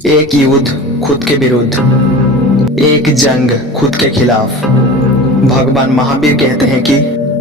एक युद्ध खुद के विरुद्ध, एक जंग खुद के खिलाफ। भगवान महावीर कहते हैं कि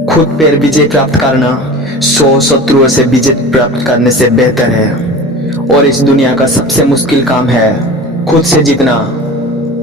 खुद पर विजय प्राप्त करना 100 शत्रुओं से विजय प्राप्त करने से बेहतर है। और इस दुनिया का सबसे मुश्किल काम है खुद से जीतना,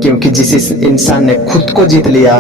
क्योंकि जिस इंसान ने खुद को जीत लिया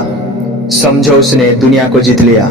समझो उसने दुनिया को जीत लिया।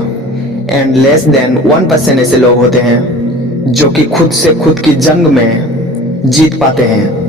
एंड लेस देन 1% ऐसे लोग होते हैं जो कि खुद से खुद की जंग में जीत पाते हैं,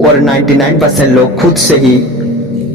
और 99% लोग खुद से ही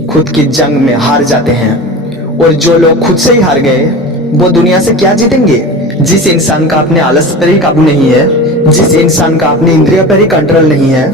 खुद की जंग में हार जाते हैं। और जो लोग खुद से ही हार गए वो दुनिया से क्या जीतेंगे? जिस इंसान का अपने आलस पर ही काबू नहीं है, जिस इंसान का अपनी इंद्रिय पर ही कंट्रोल नहीं है,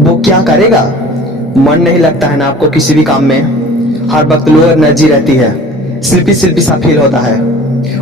वो क्या करेगा? मन नहीं लगता है ना आपको किसी भी काम में, हर वक्त लो एनर्जी रहती है, स्लिपी स्लिपी सा फील होता है,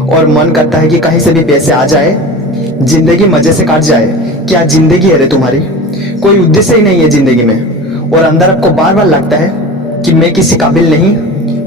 और मन करता है कि कहीं से भी पैसे आ जाए, जिंदगी मजे से काट जाए। क्या जिंदगी है रे तुम्हारी? कोई उद्देश्य ही नहीं है जिंदगी में, और अंदर आपको बार बार लगता है कि मैं किसी काबिल नहीं,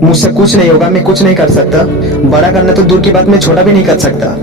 मुझसे कुछ नहीं होगा, मैं कुछ नहीं कर सकता। बड़ा करना तो दूर की बात, मैं छोटा भी नहीं कर सकता।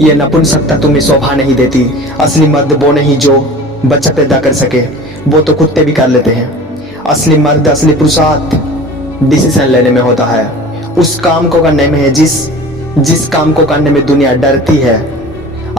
ये नपुंसकता तुम्हें शोभा नहीं देती। असली मर्द वो नहीं जो बच्चा पैदा कर सके, वो तो कुत्ते भी कर लेते हैं। असली मर्द, असली पुरुषार्थ डिसीजन लेने में होता है, उस काम को करने में है जिस काम को करने में दुनिया डरती है।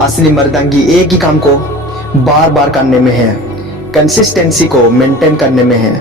असली मर्दांगी एक ही काम को बार बार करने में है, कंसिस्टेंसी को मेंटेन करने में है,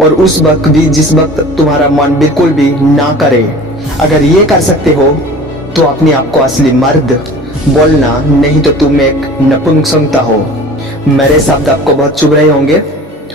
और उस वक्त भी जिस वक्त तुम्हारा मन बिल्कुल भी ना करे। अगर ये कर सकते हो तो अपने आप को असली मर्द बोलना, नहीं तो तुम एक नपुंसकता हो। मेरे शब्द आपको बहुत चुभ रहे होंगे,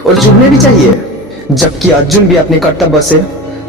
और चुभने भी चाहिए। जबकि अर्जुन भी अपने कर्तव्य से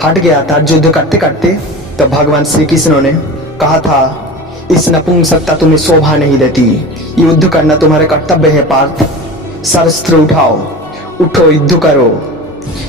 हट गया था युद्ध करते करते, तो भगवान श्री कृष्ण ने कहा था इस नपुंसकता तुम्हें शोभा नहीं देती, युद्ध करना तुम्हारे कर्तव्य है पार्थ। शस्त्र उठाओ, उठो, युद्ध करो,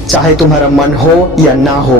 चाहे तुम्हारा मन हो या ना हो,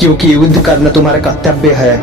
क्योंकि युद्ध करना तुम्हारा कर्तव्य है,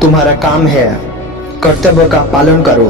तुम्हारा काम है। कर्तव्य का पालन करो।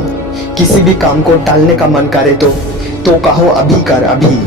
किसी भी काम को टालने का मन करे तो कहो अभी कर, अभी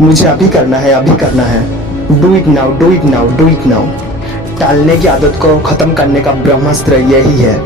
मुझे अभी करना है, अभी करना है। Do it now, do it now, do it now. टालने की आदत को खत्म करने का ब्रह्मास्त्र यही है,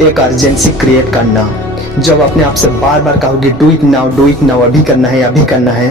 एक अर्जेंसी क्रिएट करना। जब अपने आप से बार बार कहोगे do it now, do it now, अभी करना है, अभी करना है,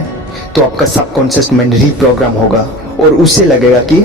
तो आपका सबकॉन्शियस माइंड रीप्रोग्राम होगा, और उसे लगेगा कि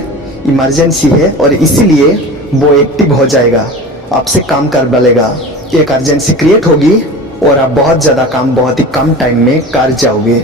इमरजेंसी है, और इसीलिए वो एक्टिव हो जाएगा, आपसे काम कर डालेगा। एक अर्जेंसी क्रिएट होगी और आप बहुत ज़्यादा काम बहुत ही कम टाइम में कर जाओगे।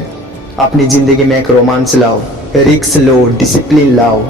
अपनी ज़िंदगी में एक रोमांस लाओ, रिस्क लो, डिसिप्लिन लाओ,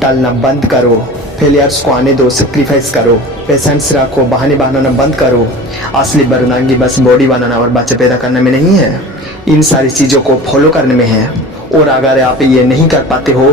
टालना बंद करो, फेलियर्स को आने दो, सेक्रीफाइस करो, पेशेंस रखो, बहाने बनाना बंद करो। असली बरनांगी बस बॉडी बनाना और बच्चे पैदा करने में नहीं है, इन सारी चीज़ों को फॉलो करने में है। और अगर आप ये नहीं कर पाते हो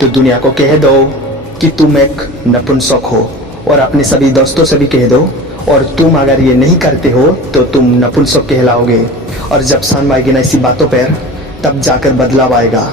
तो दुनिया को कह दो कि तुम एक नपुंसक हो, और अपने सभी दोस्तों से भी कह दो। और तुम अगर ये नहीं करते हो तो तुम नपुंसक कहलाओगे, और जब सन आएगी ना ऐसी बातों पर, तब जाकर बदलाव आएगा।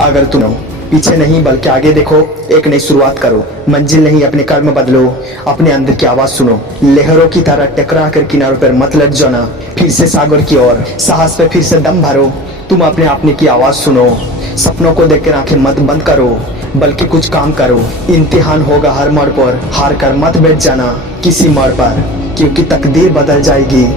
अगर तुम पीछे नहीं बल्कि आगे देखो, एक नई शुरुआत करो, मंजिल नहीं अपने कर्म बदलो, अपने अंदर की आवाज सुनो। लहरों की तरह टकरा कर किनारों पर मत लट जाना, फिर से सागर की ओर, साहस पे फिर से दम भरो। तुम अपने आपने की आवाज सुनो, सपनों को देखकर आंखें मत बंद करो, बल्कि कुछ काम करो। इम्तिहान होगा हर मोड़ पर, हार कर मत बैठ जाना किसी मोड़ पर, क्योंकि तकदीर बदल जाएगी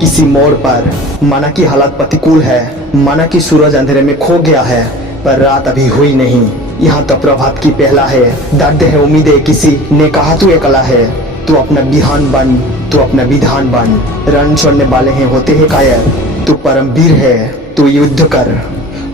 किसी मोड़ पर। माना कि हालात प्रतिकूल है, माना कि सूरज अंधेरे में खो गया है, पर रात अभी हुई नहीं, यहाँ तो प्रभात की पहला है। दर्द है, उम्मीद है, किसी ने कहा तू एक कला है, तू अपना बिहान बन, तू अपना विधान बन। रण छोड़ने वाले हैं होते हैं कायर, तू परमवीर है, तू युद्ध कर।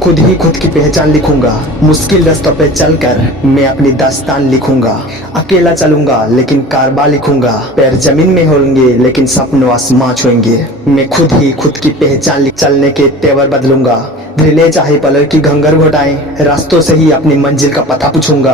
खुद ही खुद की पहचान लिखूंगा, मुश्किल रास्तों पे चलकर मैं अपनी दास्तान लिखूंगा। अकेला चलूंगा लेकिन कारबा लिखूंगा, पैर जमीन में होंगे लेकिन सपनों आसमां छुएंगे। मैं खुद ही खुद की पहचान चलने के तेवर बदलूंगा, ढीले चाहे पलर की घंगर घोटाएं, रास्तों से ही अपनी मंजिल का पता पूछूंगा,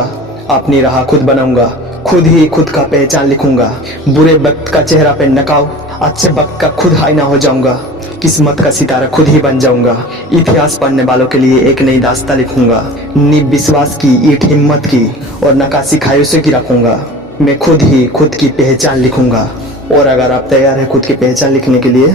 अपनी राह खुद बनाऊंगा, खुद ही खुद का पहचान लिखूंगा। बुरे वक्त का चेहरा पे नकाब, अच्छे वक्त का खुद आईना हो जाऊंगा, किस्मत का सितारा खुद ही बन जाऊंगा। इतिहास पढ़ने वालों के लिए एक नई दास्तां लिखूंगा, नींव विश्वास की, ईंट हिम्मत की, और नक्काशी खायोशों की रखूंगा। मैं खुद ही खुद की पहचान लिखूंगा। और अगर आप तैयार हैं खुद की पहचान लिखने के लिए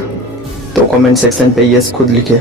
तो कमेंट सेक्शन पे यस खुद लिखे।